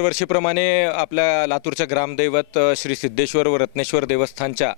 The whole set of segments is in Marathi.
दरवर्षीप्रमाणे आपल्या लातूरच्या ग्रामदैवत श्री सिद्धेश्वर व रत्नेश्वर देवस्थानच्या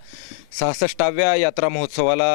66व्या यात्रा महोत्सवाला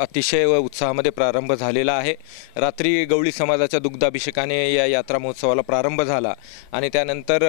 अतिशय उत्साहामध्ये प्रारंभ झालेला आहे। रात्री गवळी समाजाच्या दुग्धाभिषेकाने या यात्रा महोत्सवाला प्रारंभ झाला आणि त्यानंतर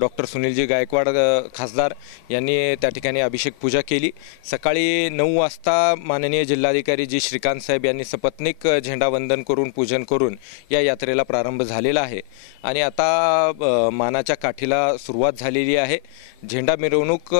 डॉक्टर सुनीलजी गायकवाड खासदार यांनी त्या ठिकाणी अभिषेक पूजा केली। सकाळी 9 वाजता माननीय जिल्हाधिकारी जी श्रीकांत साहेब यांनी सपत्नीक झेंडावंदन करून पूजन करून या यात्रेला प्रारंभ झालेला आहे आणि आता मानाच्या काठीला सुरुवात झालेली आहे। झेंडा मिरवणूक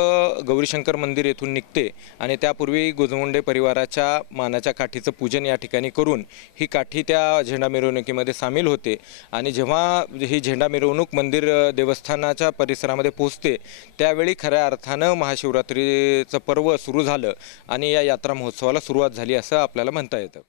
गौरीशंकर मंदिर येथून निघते आणि त्यापूर्वी गोजमुंडे परिवाराच्या मानाच्या काठीचं पूजन या ठिकाणी करून ही काठी त्या झेंडा मिरवणुकीमध्ये सामील होते आणि जेव्हा ही झेंडा मिरवणूक मंदिर देवस्थानाच्या परिसरामध्ये पोहोचते त्यावेळी खऱ्या अर्थानं महाशिवरात्रीचं पर्व सुरू झालं आणि या यात्रा महोत्सवाला सुरुवात झाली असं आपल्याला म्हणता येतं।